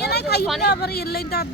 ये नहीं खाई ना पर ये लाइन दाद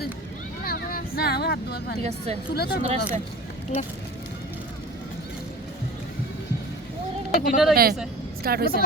ना वो हाथ धोया पानी ঠিক আছে চুলে তো সুন্দর আছে স্টার্ট হইছে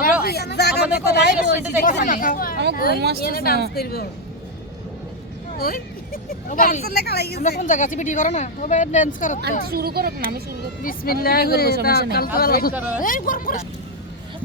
আমরা জায়গা মতো নাই বইতে দেখছি আমার ঘুম আসছে এনে ডান্স করব ওই ডান্সলে খাড়াই গেছে আমরা কোন জায়গা আছে ভিডিও করো না ওবে ডান্স করো আমি শুরু করব না আমি শুরু করব বিসমিল্লাহ এই গরম করে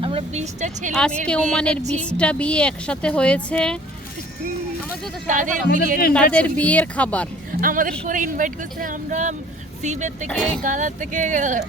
আমরা 20টা ছেলে আজকে ওমানের 20টা বিয়ে একসাথে হয়েছে তাদের বিয়ের খাবার আমাদের করে ইনভাইট করতে আমরা সিবের থেকে গালা থেকে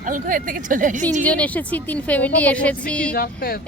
আলগোয়া থেকে চলে এসেছি তিনজন এসেছি, 3 ফ্যামিলি এসেছি।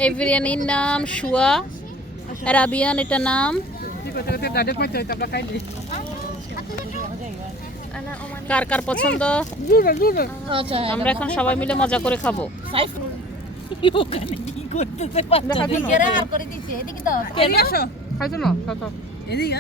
এই বিরিয়ানির নাম শুয়া, রাবিয়ান এটা নাম। কার কার পছন্দ? আমরা এখন সবাই মিলে মজা করে খাবো। ওখানে কি করতেছে পাচ্ছ আর করে দিছে এদিকে দাও খাইছো না খাও এদিকে